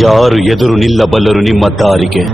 ಯಾರು ಎದುರು ನಿಲ್ಲಬಲ್ಲರು ನಿಮ್ಮ ದಾರಿಗೆ?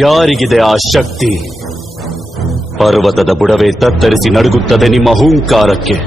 ಯಾರಿಗಿದೆ ಆ ಶಕ್ತಿ? ಪರ್ವತದ ಬುಡವೇ ತತ್ತರಿಸಿ ನಡುಗುತ್ತದೆ ನಿಮ್ಮ ಹೂಂಕಾರಕ್ಕೆ.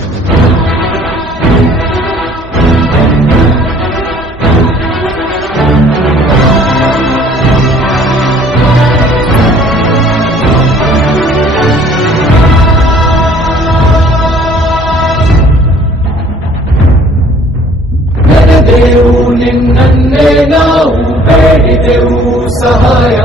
ನೆನೆದೆವು ನಿನ್ನನ್ನೇ ನಾವು, ಬೇಡಿದೆವು ಸಹಾಯ.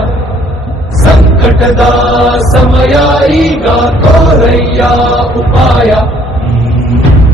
ಸಂಕಟದ ಸಮಯ ಈಗ, ತೋರಯ್ಯ ಉಪಾಯ.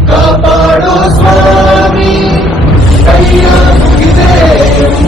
ಕಾಪಾಡೋ ಸ್ವಾಮಿ, ಕೈಯ ಮುಗಿದೆವು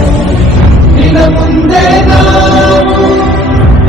ನಿನ್ನ ಮುಂದೆ ನಾವು,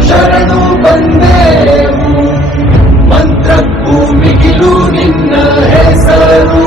ಶರಣು ಬಂದೆವು. ಮಂತ್ರಕ್ಕೂ ಮಿಗಿಲು ನಿನ್ನ ಹೆಸರು.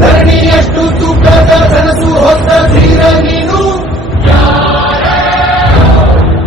ಧರಣಿಯಷ್ಟು ತೂಕದ ಕನಸು ಹೊತ್ತ ಧೀರ ನೀನು,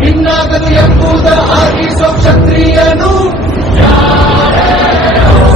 ಇನ್ನಾಗದು ಎಂಬುದ ಆಗಿಸೋ ಕ್ಷತ್ರಿಯನು.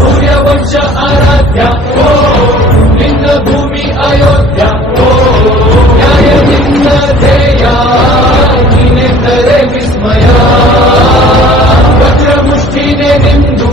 ಸೂರ್ಯವಂಶ ಆರಾಧ್ಯ, ನಿನ್ನ ಭೂಮಿ ಅಯೋಧ್ಯ. ನ್ಯಾಯ ನಿನ್ನ ಧ್ಯೇಯ, ನೀನೆಂದರೆ ವಿಸ್ಮಯ. ವಜ್ರ ಮುಷ್ಟಿನೇ ನಿಂದು,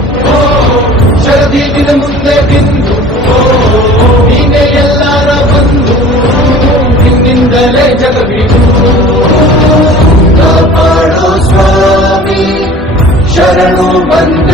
ಶರದಿ ನಿನ್ನ ಮುಂದೆ ಬಿಂದು. ನೀನೆ ಎಲ್ಲರ ಬಂದು, ನಿನ್ನಿಂದಲೇ ಜಗವಿದು. ಕಾಪಾಡೋ ಸ್ವಾಮಿ, ಶರಣು ಬಂದು.